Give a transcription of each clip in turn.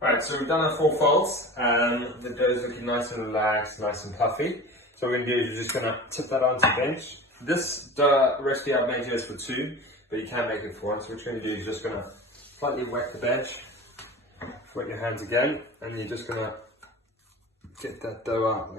Alright, so we've done our 4 folds, the dough is looking nice and relaxed, nice and puffy. So what we're going to do is we're just going to tip that onto the bench. This recipe I've made here is for 2, but you can make it for 1. So what you're going to do is just going to slightly wet the bench, wet your hands again, and then you're just going to get that dough out.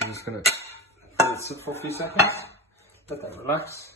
I'm just going to let it sit for a few seconds, let that relax.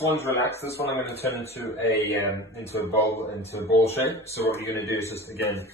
One's relaxed. This one I'm going to turn into a ball shape. So what you're going to do is just again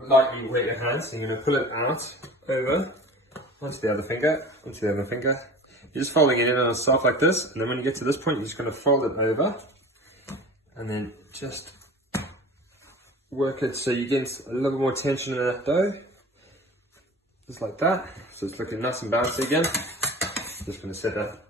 lightly wet your hands. And you're going to pull it out over onto the other finger, onto the other finger. You're just folding it in on itself like this, and then when you get to this point, you're just going to fold it over, and then just work it so you get a little more tension in that dough, just like that. So it's looking nice and bouncy again. Just going to set that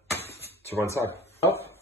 to one side. Up.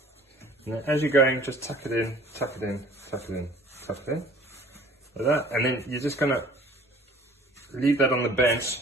And then as you're going, just tuck it in, tuck it in, tuck it in, tuck it in, like that. And then you're just gonna leave that on the bench,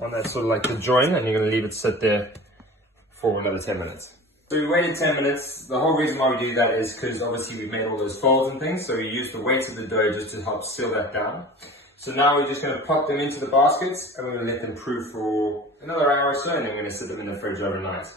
on that sort of like the joint, and you're gonna leave it sit there for another 10 minutes. So we waited 10 minutes. The whole reason why we do that is because obviously we made all those folds and things, so we use the weight of the dough just to help seal that down. So now we're just gonna pop them into the baskets, and we're gonna let them proof for another hour or so, and then we're gonna sit them in the fridge overnight.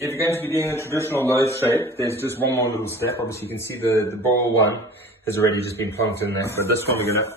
If you're going to be doing a traditional loaf shape, there's just one more little step. Obviously you can see the ball one has already just been plonked in there. But this one we're going to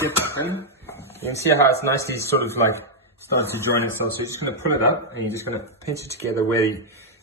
get back in. You can see how it's nicely sort of like starting to join itself. So you're just going to pull it up and you're just going to pinch it together where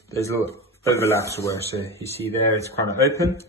there's little overlaps where. So you see there it's kind of open. And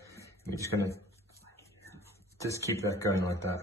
you're just going to just keep that going like that.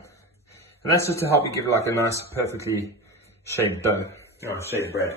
And that's just to help you give it like a nice perfectly shaped dough, or shaped bread.